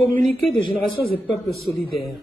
Communiqué des générations et peuples solidaires.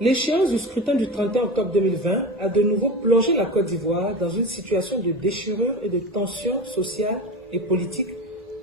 L'échéance du scrutin du 31 octobre 2020 a de nouveau plongé la Côte d'Ivoire dans une situation de déchirure et de tension sociale et politique,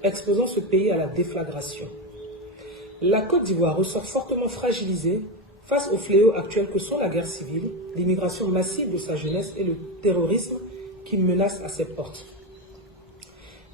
exposant ce pays à la déflagration. La Côte d'Ivoire ressort fortement fragilisée face aux fléaux actuels que sont la guerre civile, l'immigration massive de sa jeunesse et le terrorisme qui menace à ses portes.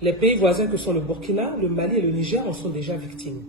Les pays voisins que sont le Burkina, le Mali et le Niger en sont déjà victimes.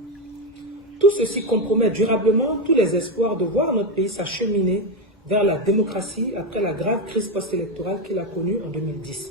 Tout ceci compromet durablement tous les espoirs de voir notre pays s'acheminer vers la démocratie après la grave crise post-électorale qu'il a connue en 2010.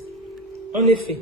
En effet,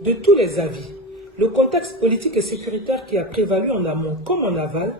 de tous les avis, le contexte politique et sécuritaire qui a prévalu en amont comme en aval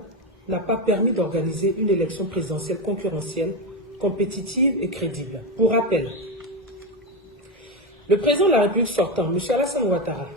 n'a pas permis d'organiser une élection présidentielle concurrentielle, compétitive et crédible. Pour rappel, le président de la République sortant, M. Alassane Ouattara,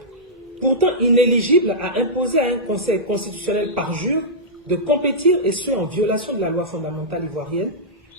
pourtant inéligible, a imposé à un conseil constitutionnel parjure de compétir, et ce en violation de la loi fondamentale ivoirienne,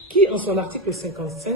qui, en son article 55,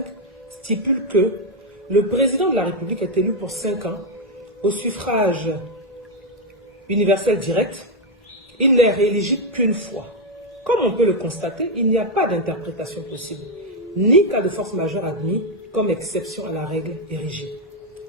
stipule que le président de la République est élu pour 5 ans au suffrage universel direct. Il n'est rééligible qu'une fois. Comme on peut le constater, il n'y a pas d'interprétation possible, ni cas de force majeure admis comme exception à la règle érigée.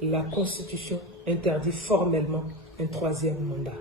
La Constitution interdit formellement un 3e mandat.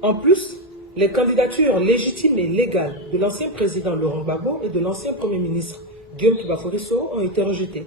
En plus, les candidatures légitimes et légales de l'ancien président Laurent Gbagbo et de l'ancien premier ministre Guillaume Touba Soro ont été rejetées,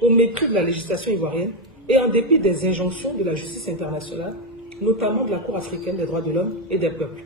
au mépris de la législation ivoirienne et en dépit des injonctions de la justice internationale, notamment de la Cour africaine des droits de l'homme et des peuples.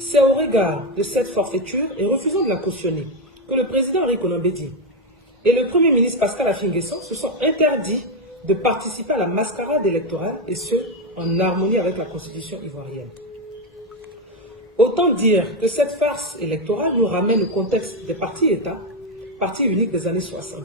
C'est au regard de cette forfaiture et refusant de la cautionner que le président Henri Konan Bédié et le premier ministre Pascal Affi-N'Guessan se sont interdits de participer à la mascarade électorale, et ce, en harmonie avec la Constitution ivoirienne. Autant dire que cette farce électorale nous ramène au contexte des partis-États, partis uniques des années 60.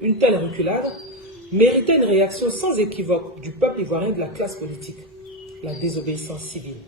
Une telle reculade méritait une réaction sans équivoque du peuple ivoirien et de la classe politique, la désobéissance civile.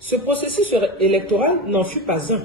Ce processus électoral n'en fut pas un.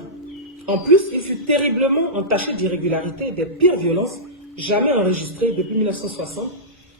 En plus, il fut terriblement entaché d'irrégularités et des pires violences jamais enregistrées depuis 1960,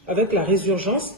avec la résurgence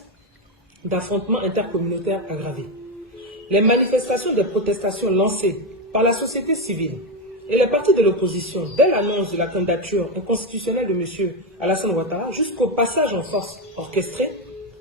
d'affrontements intercommunautaires aggravés. Les manifestations de protestation lancées par la société civile et les partis de l'opposition dès l'annonce de la candidature inconstitutionnelle de M. Alassane Ouattara jusqu'au passage en force orchestré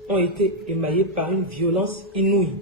ont été émaillés par une violence inouïe.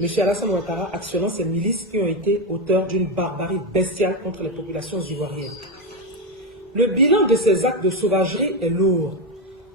M. Alassane Ouattara actionnant ces milices qui ont été auteurs d'une barbarie bestiale contre les populations ivoiriennes. Le bilan de ces actes de sauvagerie est lourd.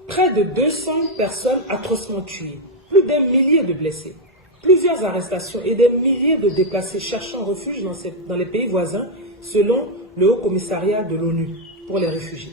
Près de 200 personnes atrocement tuées, plus d'1 millier de blessés, plusieurs arrestations et des milliers de déplacés cherchant refuge dans les pays voisins, selon le Haut Commissariat de l'ONU pour les réfugiés.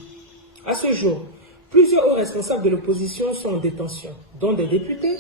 À ce jour, plusieurs hauts responsables de l'opposition sont en détention, dont des députés,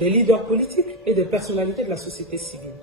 des leaders politiques et des personnalités de la société civile.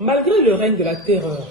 Malgré le règne de la terreur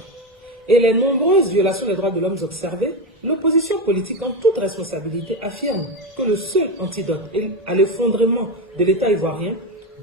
et les nombreuses violations des droits de l'homme observées, l'opposition politique en toute responsabilité affirme que le seul antidote à l'effondrement de l'État ivoirien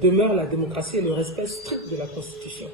demeure la démocratie et le respect strict de la Constitution.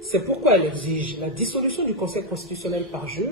C'est pourquoi elle exige la dissolution du Conseil constitutionnel par jeu,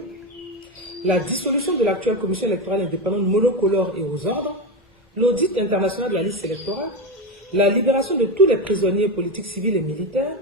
la dissolution de l'actuelle Commission électorale indépendante monocolore et aux ordres, l'audit international de la liste électorale, la libération de tous les prisonniers politiques civils et militaires,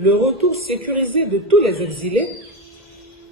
le retour sécurisé de tous les exilés,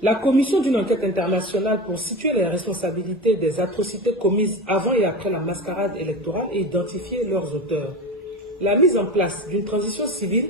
la commission d'une enquête internationale pour situer les responsabilités des atrocités commises avant et après la mascarade électorale et identifier leurs auteurs, la mise en place d'une transition civile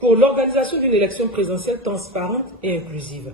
pour l'organisation d'une élection présidentielle transparente et inclusive.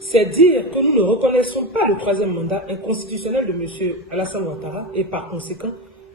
C'est dire que nous ne reconnaissons pas le 3e mandat inconstitutionnel de M. Alassane Ouattara et par conséquent,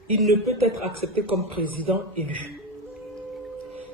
il ne peut être accepté comme président élu.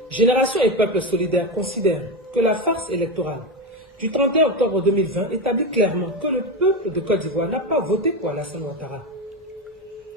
Génération et Peuple solidaires considèrent que la farce électorale du 31 octobre 2020 établit clairement que le peuple de Côte d'Ivoire n'a pas voté pour Alassane Ouattara.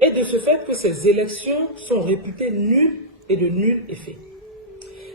Et de ce fait que ces élections sont réputées nulles et de nul effet.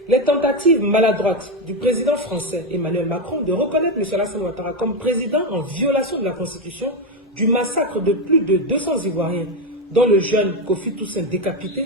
Les tentatives maladroites du président français Emmanuel Macron de reconnaître M. Alassane Ouattara comme président en violation de la Constitution du massacre de plus de 200 Ivoiriens, dont le jeune Kofi Toussaint décapité,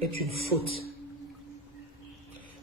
est une faute.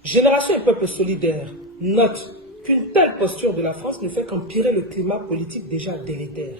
Génération et Peuple solidaires note qu'une telle posture de la France ne fait qu'empirer le climat politique déjà délétère.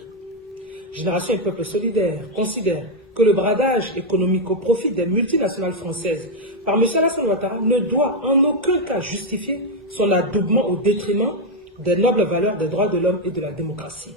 Génération et Peuple solidaires considère que le bradage économique au profit des multinationales françaises par M. Alassane Ouattara ne doit en aucun cas justifier son adoubement au détriment des nobles valeurs des droits de l'homme et de la démocratie.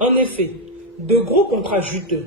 En effet, de gros contrats juteux,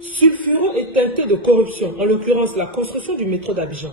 sulfureux et teintés de corruption, en l'occurrence la construction du métro d'Abidjan,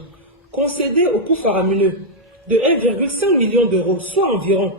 concédé au coût faramineux de 1,5 million d'euros, soit environ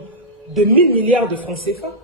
de 1000 milliards de francs CFA,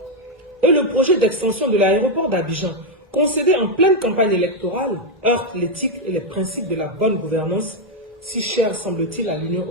et le projet d'extension de l'aéroport d'Abidjan, concédé en pleine campagne électorale, heurte l'éthique et les principes de la bonne gouvernance, si chers semble-t-il à l'Union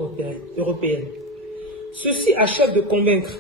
européenne. Ceci achève de convaincre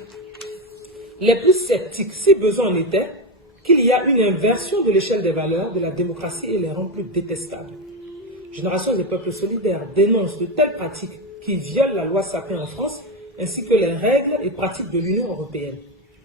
les plus sceptiques, si besoin en était, qu'il y a une inversion de l'échelle des valeurs de la démocratie et les rend plus détestables. Génération des peuples solidaires dénonce de telles pratiques qui violent la loi Sapin en France, ainsi que les règles et pratiques de l'Union européenne.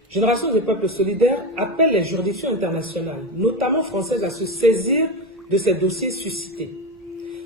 Génération des peuples solidaires appelle les juridictions internationales, notamment françaises, à se saisir de ces dossiers suscités.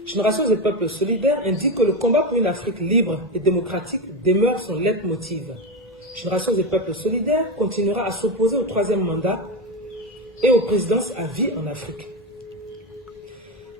Génération des peuples solidaires indique que le combat pour une Afrique libre et démocratique demeure son leitmotiv. Génération des peuples solidaires continuera à s'opposer au troisième mandat et aux présidences à vie en Afrique.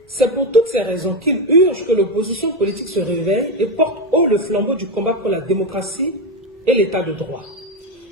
C'est pour toutes ces raisons qu'il urge que l'opposition politique se réveille et porte haut le flambeau du combat pour la démocratie et l'état de droit.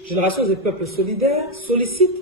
Génération des peuples solidaires sollicite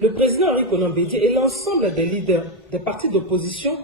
le président Henri Konan Bédié et l'ensemble des leaders des partis d'opposition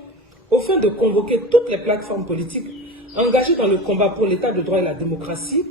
au fin de convoquer toutes les plateformes politiques engagées dans le combat pour l'état de droit et la démocratie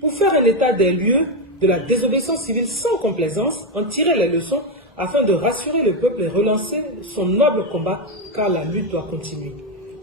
pour faire un état des lieux de la désobéissance civile sans complaisance, en tirer les leçons afin de rassurer le peuple et relancer son noble combat, car la lutte doit continuer.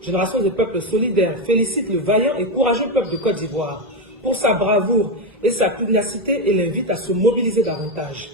Génération des peuples solidaires félicite le vaillant et courageux peuple de Côte d'Ivoire pour sa bravoure et sa pugnacité et l'invite à se mobiliser davantage.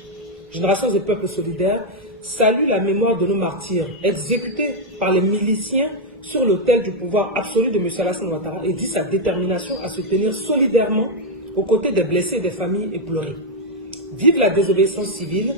Génération des peuples solidaires salue la mémoire de nos martyrs exécutés par les miliciens sur l'autel du pouvoir absolu de M. Alassane Ouattara et dit sa détermination à se tenir solidairement aux côtés des blessés et des familles éplorées. Vive la désobéissance civile,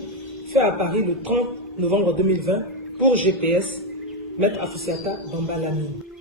fait à Paris le 30 novembre 2020 pour GPS, Maître Afoussiata Bamba Lamine.